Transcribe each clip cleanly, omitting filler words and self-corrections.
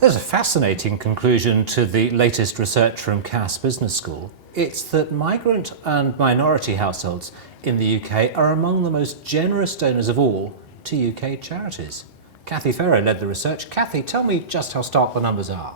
There's a fascinating conclusion to the latest research from Cass Business School. It's that migrant and minority households in the UK are among the most generous donors of all to UK charities. Cathy Pharoah led the research. Cathy, tell me just how stark the numbers are.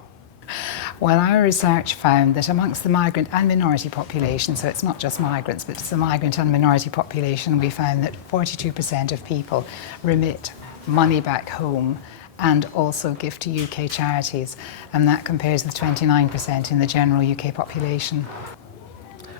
Well, our research found that amongst the migrant and minority population, so it's not just migrants, but it's the migrant and minority population, we found that 42% of people remit money back home and also give to UK charities, and that compares with 29% in the general UK population.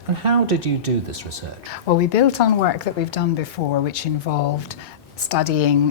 And how did you do this research? Well, we built on work that we've done before, which involved studying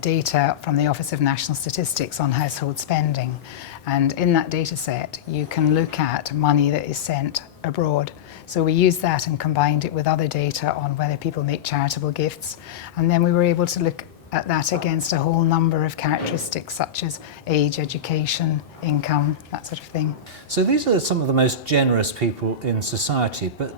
data from the Office of National Statistics on household spending. And in that data set, you can look at money that is sent abroad. So we used that and combined it with other data on whether people make charitable gifts. And then we were able to look at that against a whole number of characteristics such as age, education, income, that sort of thing. So these are some of the most generous people in society, but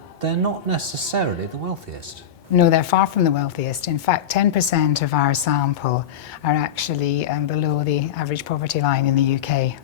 they're not necessarily the wealthiest. No, they're far from the wealthiest. In fact, 10% of our sample are actually below the average poverty line in the UK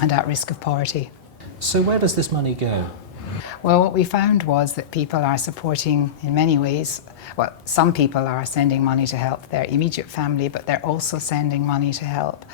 and at risk of poverty. So where does this money go? Well, what we found was that people are supporting in many ways. Well, some people are sending money to help their immediate family, but they're also sending money to help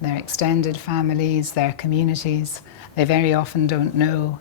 their extended families, their communities. They very often don't know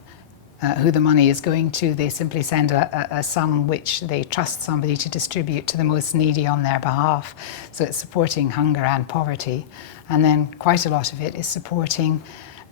who the money is going to. They simply send a sum which they trust somebody to distribute to the most needy on their behalf. So it's supporting hunger and poverty. And then quite a lot of it is supporting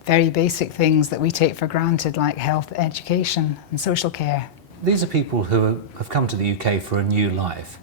very basic things that we take for granted, like health, education and social care. These are people who have come to the UK for a new life.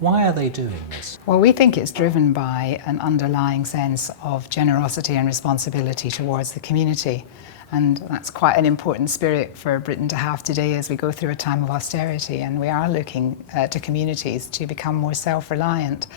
Why are they doing this? Well, we think it's driven by an underlying sense of generosity and responsibility towards the community. And that's quite an important spirit for Britain to have today as we go through a time of austerity, and we are looking to communities to become more self-reliant.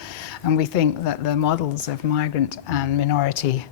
And we think that the models of migrant and minority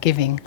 giving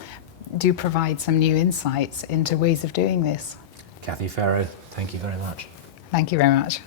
do provide some new insights into ways of doing this. Cathy Pharaoh, thank you very much. Thank you very much.